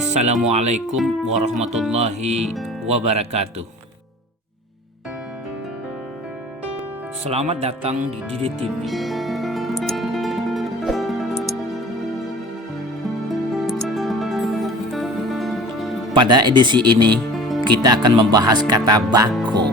Assalamualaikum warahmatullahi wabarakatuh. Selamat datang di Didi TV. Pada edisi ini, kita akan membahas kata bako.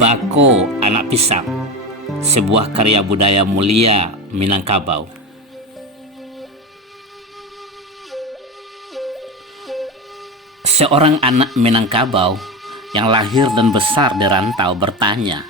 Bako anak pisang, sebuah karya budaya mulia Minangkabau. Seorang anak Minangkabau yang lahir dan besar di rantau bertanya,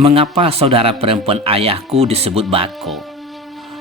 "Mengapa saudara perempuan ayahku disebut bako,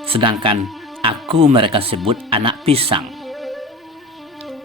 sedangkan aku mereka sebut anak pisang?"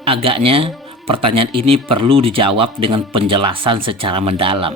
Agaknya pertanyaan ini perlu dijawab dengan penjelasan secara mendalam,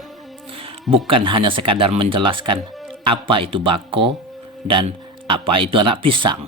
bukan hanya sekadar menjelaskan apa itu bako dan apa itu anak pisang.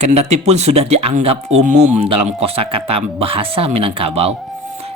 Kendatipun sudah dianggap umum dalam kosakata bahasa Minangkabau,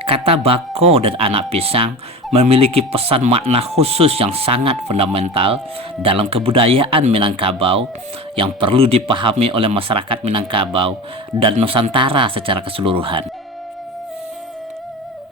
kata bako dan anak pisang memiliki pesan makna khusus yang sangat fundamental dalam kebudayaan Minangkabau yang perlu dipahami oleh masyarakat Minangkabau dan Nusantara secara keseluruhan.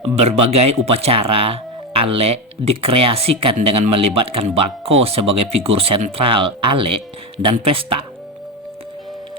Berbagai upacara alek dikreasikan dengan melibatkan bako sebagai figur sentral alek dan pesta.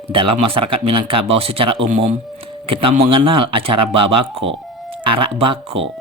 Dalam masyarakat Minangkabau secara umum, kita mengenal acara babako, arak bako,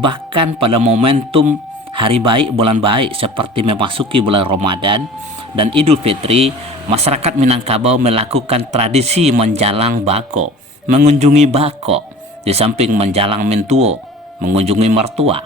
bahkan pada momentum hari baik bulan baik seperti memasuki bulan Ramadan dan Idul Fitri, masyarakat Minangkabau melakukan tradisi menjalang bako, mengunjungi bako, di samping menjalang mintuo, mengunjungi mertua.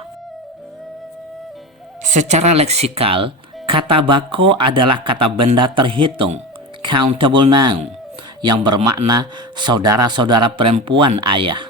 Secara leksikal, kata bako adalah kata benda terhitung, countable noun, yang bermakna saudara-saudara perempuan ayah.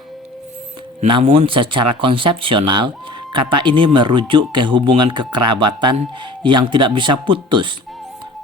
Namun secara konsepsional, kata ini merujuk ke hubungan kekerabatan yang tidak bisa putus,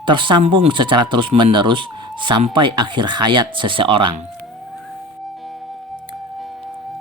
tersambung secara terus-menerus sampai akhir hayat seseorang.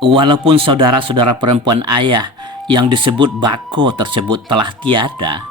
Walaupun saudara-saudara perempuan ayah yang disebut bako tersebut telah tiada,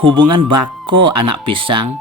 hubungan bako anak pisang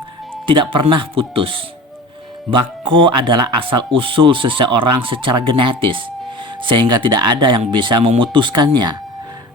tidak pernah putus. Bako adalah asal-usul seseorang secara genetis, sehingga tidak ada yang bisa memutuskannya,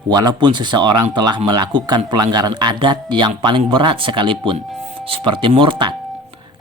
walaupun seseorang telah melakukan pelanggaran adat yang paling berat sekalipun, seperti murtad,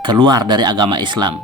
keluar dari agama Islam,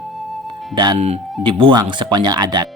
dan dibuang sepanjang adat.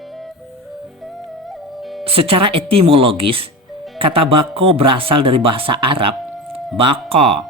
Secara etimologis, kata bako berasal dari bahasa Arab bako,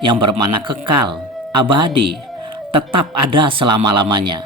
yang bermakna kekal, abadi, tetap ada selama-lamanya.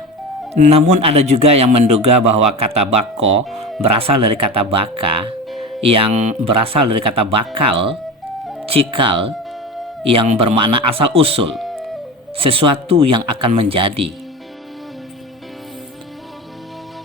Namun ada juga yang menduga bahwa kata bako berasal dari kata baka, yang berasal dari kata bakal, cikal, yang bermakna asal-usul, sesuatu yang akan menjadi.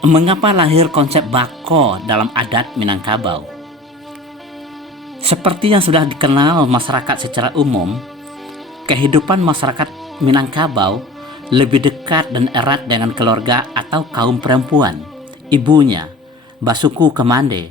Mengapa lahir konsep bako dalam adat Minangkabau? Seperti yang sudah dikenal masyarakat secara umum, kehidupan masyarakat Minangkabau lebih dekat dan erat dengan keluarga atau kaum perempuan, ibunya, basuku kemande,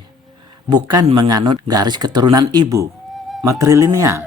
bukan menganut garis keturunan ibu, matrilineal.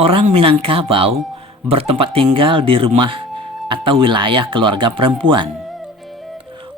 Orang Minangkabau bertempat tinggal di rumah atau wilayah keluarga perempuan.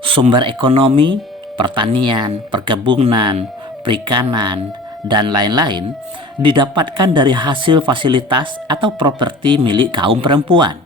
Sumber ekonomi, pertanian, perkebunan, perikanan, dan lain-lain didapatkan dari hasil fasilitas atau properti milik kaum perempuan.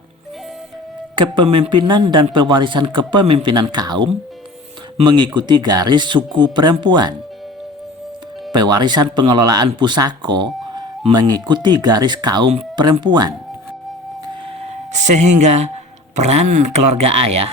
Kepemimpinan dan pewarisan kepemimpinan kaum mengikuti garis suku perempuan. Pewarisan pengelolaan pusako mengikuti garis kaum perempuan. Sehingga peran keluarga ayah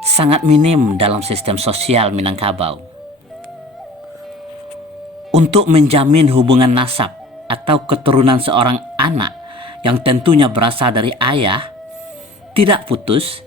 sangat minim dalam sistem sosial Minangkabau. Untuk menjamin hubungan nasab atau keturunan seorang anak yang tentunya berasal dari ayah tidak putus,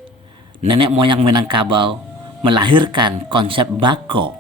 nenek moyang Minangkabau melahirkan konsep bako.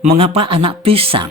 Mengapa anak pisang?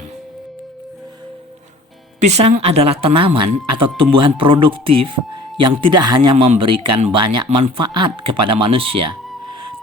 Pisang adalah tanaman atau tumbuhan produktif yang tidak hanya memberikan banyak manfaat kepada manusia,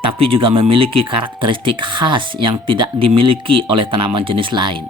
tapi juga memiliki karakteristik khas yang tidak dimiliki oleh tanaman jenis lain.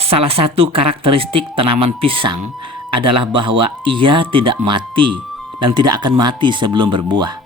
Salah satu karakteristik tanaman pisang adalah bahwa ia tidak mati dan tidak akan mati sebelum berbuah.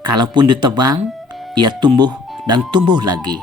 Kalaupun ditebang, ia tumbuh dan tumbuh lagi.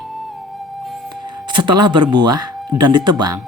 Setelah berbuah dan ditebang,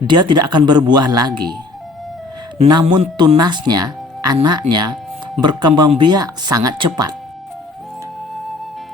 dia tidak akan berbuah lagi. Namun tunasnya, anaknya berkembang biak sangat cepat.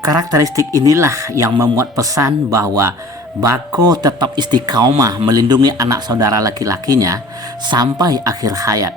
Karakteristik inilah yang memuat pesan bahwa bako tetap istiqomah melindungi anak saudara laki-lakinya sampai akhir hayat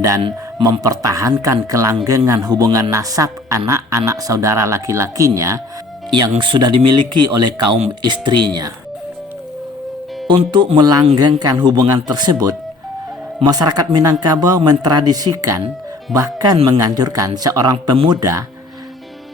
dan mempertahankan kelanggengan hubungan nasab anak-anak saudara laki-lakinya yang sudah dimiliki oleh kaum istrinya. Untuk melanggengkan hubungan tersebut, masyarakat Minangkabau mentradisikan bahkan menganjurkan seorang pemuda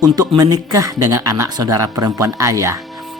untuk menikah dengan anak saudara perempuan ayah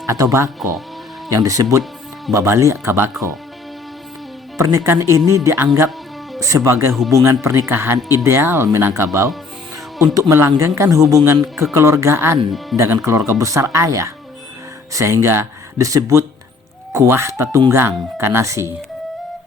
atau bako yang disebut babalia kabako. Pernikahan ini dianggap sebagai hubungan pernikahan ideal Minangkabau untuk melanggengkan hubungan kekeluargaan dengan keluarga besar ayah, sehingga disebut kuah tatunggang kanasi.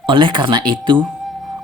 Oleh karena itu,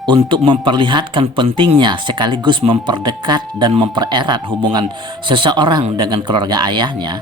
untuk memperlihatkan pentingnya sekaligus memperdekat dan mempererat hubungan seseorang dengan keluarga ayahnya,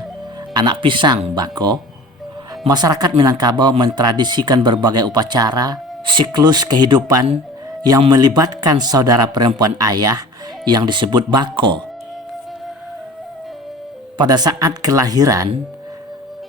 anak pisang bako, masyarakat Minangkabau mentradisikan berbagai upacara, siklus kehidupan yang melibatkan saudara perempuan ayah yang disebut bako. Pada saat kelahiran,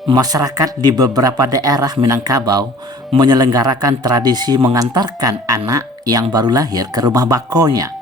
masyarakat di beberapa daerah Minangkabau menyelenggarakan tradisi mengantarkan anak yang baru lahir ke rumah bakonya,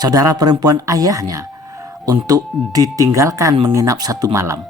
saudara perempuan ayahnya, untuk ditinggalkan menginap 1 malam.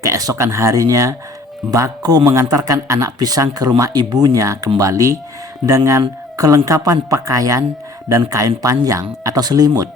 Keesokan harinya, bako mengantarkan anak pisang ke rumah ibunya kembali dengan kelengkapan pakaian dan kain panjang atau selimut.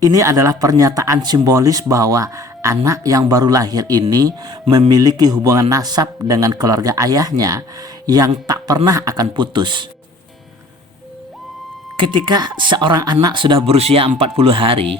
Ini adalah pernyataan simbolis bahwa anak yang baru lahir ini memiliki hubungan nasab dengan keluarga ayahnya yang tak pernah akan putus. Ketika seorang anak sudah berusia 40 hari,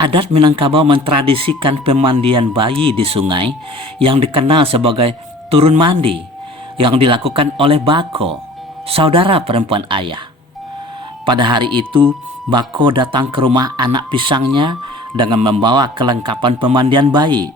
adat Minangkabau mentradisikan pemandian bayi di sungai yang dikenal sebagai turun mandi yang dilakukan oleh bako, saudara perempuan ayah. Pada hari itu, bako datang ke rumah anak pisangnya dengan membawa kelengkapan pemandian bayi.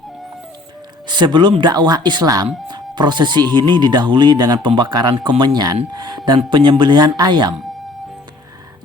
Sebelum dakwah Islam, prosesi ini didahului dengan pembakaran kemenyan dan penyembelihan ayam.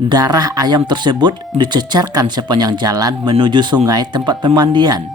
Darah ayam tersebut dicecerkan sepanjang jalan menuju sungai tempat pemandian,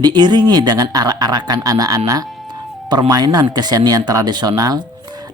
diiringi dengan arak-arakan anak-anak, permainan kesenian tradisional,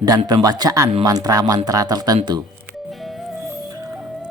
dan pembacaan mantra-mantra tertentu.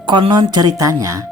Konon ceritanya,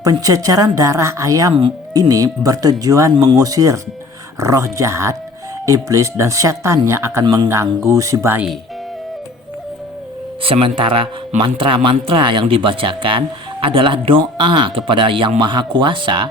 penceceran darah ayam ini bertujuan mengusir roh jahat, iblis, dan setan yang akan mengganggu si bayi. Sementara mantra-mantra yang dibacakan adalah doa kepada Yang Maha Kuasa,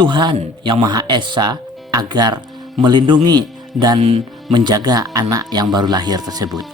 Tuhan Yang Maha Esa, agar melindungi dan menjaga anak yang baru lahir tersebut.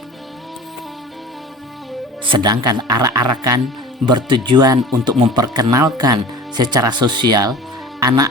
Sedangkan arak-arakan bertujuan untuk memperkenalkan secara sosial anak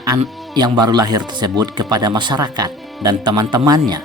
yang baru lahir tersebut kepada masyarakat dan teman-temannya.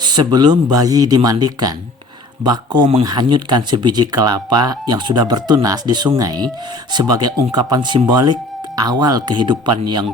Sebelum bayi dimandikan, bako menghanyutkan sebiji kelapa yang sudah bertunas di sungai sebagai ungkapan simbolik awal kehidupan yang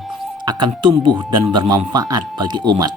akan tumbuh dan bermanfaat bagi umat.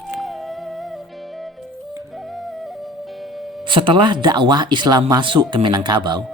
Setelah dakwah Islam masuk ke Minangkabau,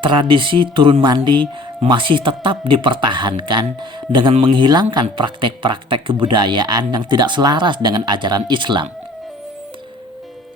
tradisi turun mandi masih tetap dipertahankan dengan menghilangkan praktek-praktek kebudayaan yang tidak selaras dengan ajaran Islam.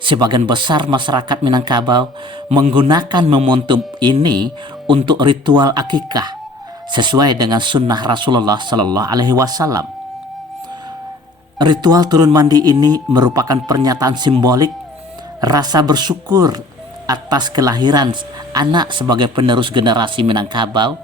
Sebagian besar masyarakat Minangkabau menggunakan momentum ini untuk ritual akikah sesuai dengan sunnah Rasulullah Sallallahu Alaihi Wasallam. Ritual turun mandi ini merupakan pernyataan simbolik rasa bersyukur atas kelahiran anak sebagai penerus generasi Minangkabau,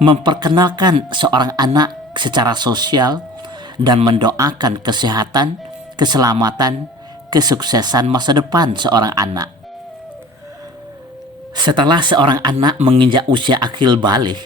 memperkenalkan seorang anak secara sosial, dan mendoakan kesehatan, keselamatan, kesuksesan masa depan seorang anak. Setelah seorang anak menginjak usia akil baligh,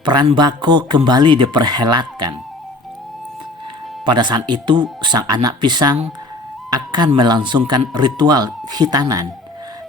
peran bako kembali diperhelatkan. Pada saat itu, sang anak pisang akan melangsungkan ritual khitanan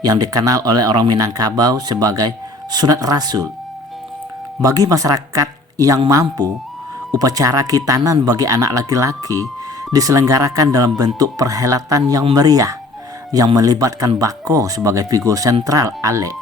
yang dikenal oleh orang Minangkabau sebagai sunat rasul. Bagi masyarakat yang mampu, upacara khitanan bagi anak laki-laki diselenggarakan dalam bentuk perhelatan yang meriah yang melibatkan bako sebagai figur sentral alek.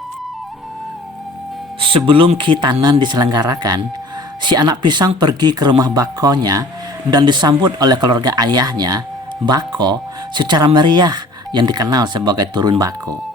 Sebelum khitanan diselenggarakan, si anak pisang pergi ke rumah bakonya dan disambut oleh keluarga ayahnya, bako, secara meriah yang dikenal sebagai turun bako.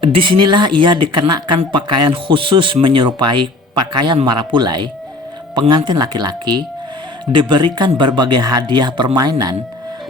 Disinilah ia dikenakan pakaian khusus menyerupai pakaian marapulai. Pengantin laki-laki diberikan berbagai hadiah permainan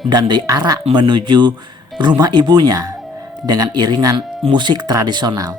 dan diarak menuju rumah ibunya dengan iringan musik tradisional.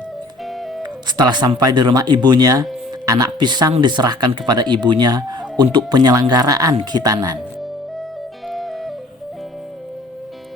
Setelah sampai di rumah ibunya, anak pisang diserahkan kepada ibunya untuk penyelenggaraan khitanan.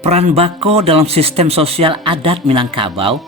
Peran bako dalam sistem sosial adat Minangkabau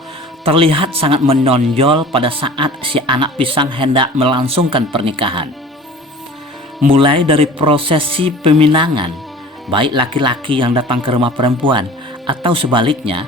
terlihat sangat menonjol pada saat si anak pisang hendak melangsungkan pernikahan. Mulai dari prosesi peminangan, baik laki-laki yang datang ke rumah perempuan atau sebaliknya,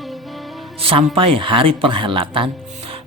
sampai hari perhelatan,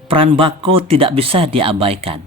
peran bako tidak bisa diabaikan.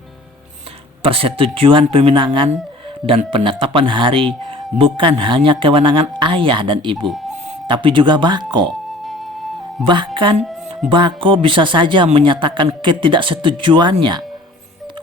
Persetujuan peminangan dan penetapan hari bukan hanya kewenangan ayah dan ibu, tapi juga bako. Bahkan bako bisa saja menyatakan ketidaksetujuannya,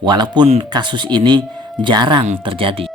walaupun kasus ini jarang terjadi.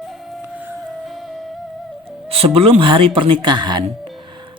Sebelum hari pernikahan,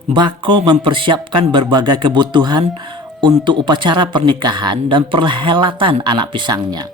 bako mempersiapkan berbagai kebutuhan untuk upacara pernikahan dan perhelatan anak pisangnya.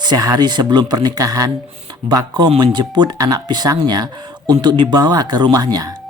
Sehari sebelum pernikahan, bako menjemput anak pisangnya untuk dibawa ke rumahnya.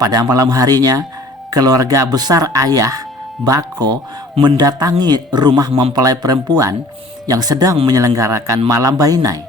Pada malam harinya, keluarga besar ayah, bako, mendatangi rumah mempelai perempuan yang sedang menyelenggarakan malam bainai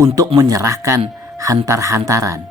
untuk menyerahkan hantar-hantaran.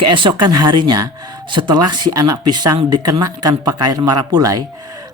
Keesokan harinya, setelah si anak pisang dikenakan pakaian marapulai,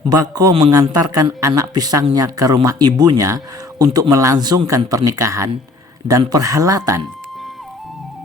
bako mengantarkan anak pisangnya ke rumah ibunya untuk melangsungkan pernikahan dan perhelatan.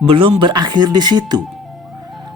Belum berakhir di situ.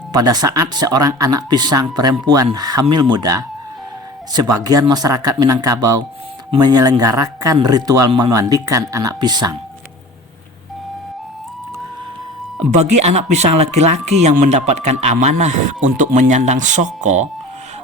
Pada saat seorang anak pisang perempuan hamil muda, sebagian masyarakat Minangkabau menyelenggarakan ritual memandikan anak pisang. Bagi anak pisang laki-laki yang mendapatkan amanah untuk menyandang soko,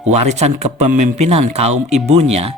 warisan kepemimpinan kaum ibunya,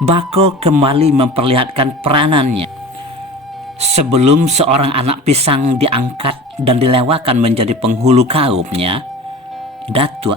bako kembali memperlihatkan peranannya. Sebelum seorang anak pisang diangkat dan dilewakan menjadi penghulu kaumnya, datuk,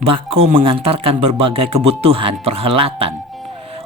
bako mengantarkan berbagai kebutuhan perhelatan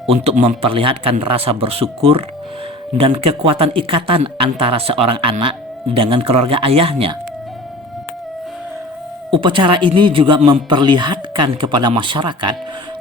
untuk memperlihatkan rasa bersyukur dan kekuatan ikatan antara seorang anak dengan keluarga ayahnya. Upacara ini juga memperlihatkan kepada masyarakat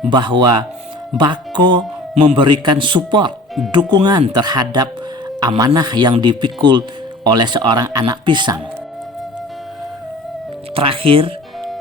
bahwa bako memberikan support, dukungan terhadap amanah yang dipikul oleh seorang anak pisang. Terakhir,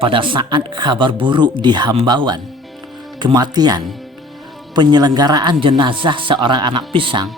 pada saat kabar buruk di Hambauan, kematian, penyelenggaraan jenazah seorang anak pisang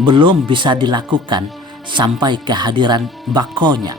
belum bisa dilakukan sampai kehadiran bakonya.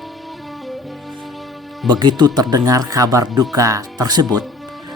Begitu terdengar kabar duka tersebut,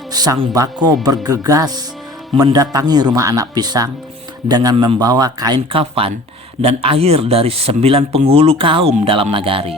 sang bako bergegas mendatangi rumah anak pisang dengan membawa kain kafan dan air dari 9 penghulu kaum dalam nagari.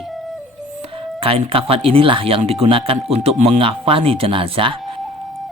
Kain kafan inilah yang digunakan untuk mengafani jenazah,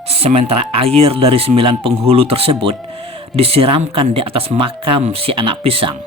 sementara air dari 9 penghulu tersebut disiramkan di atas makam si anak pisang.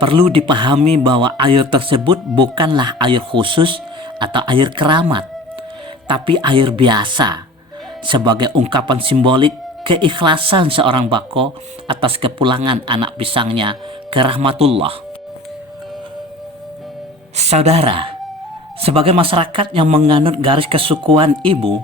Perlu dipahami bahwa air tersebut bukanlah air khusus atau air keramat, tapi air biasa sebagai ungkapan simbolik keikhlasan seorang bako atas kepulangan anak pisangnya ke rahmatullah. Saudara, sebagai masyarakat yang menganut garis kesukuan ibu,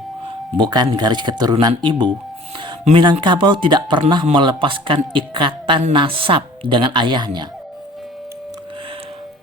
bukan garis keturunan ibu, Minangkabau tidak pernah melepaskan ikatan nasab dengan ayahnya.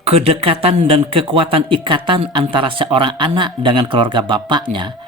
Kedekatan dan kekuatan ikatan antara seorang anak dengan keluarga bapaknya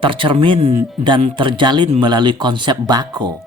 tercermin dan terjalin melalui konsep bako.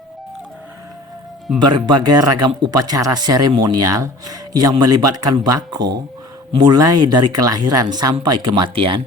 Berbagai ragam upacara seremonial yang melibatkan bako, mulai dari kelahiran sampai kematian,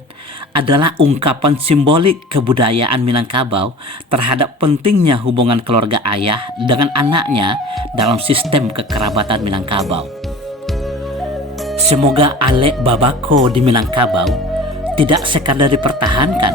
adalah ungkapan simbolik kebudayaan Minangkabau terhadap pentingnya hubungan keluarga ayah dengan anaknya dalam sistem kekerabatan Minangkabau. Semoga Alek Babako di Minangkabau tidak sekadar dipertahankan,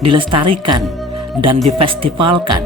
dilestarikan, dan difestivalkan,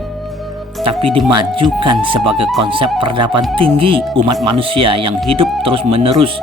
tapi dimajukan sebagai konsep peradaban tinggi umat manusia yang hidup terus-menerus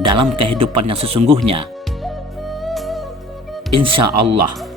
dalam kehidupan yang sesungguhnya. Insya Allah.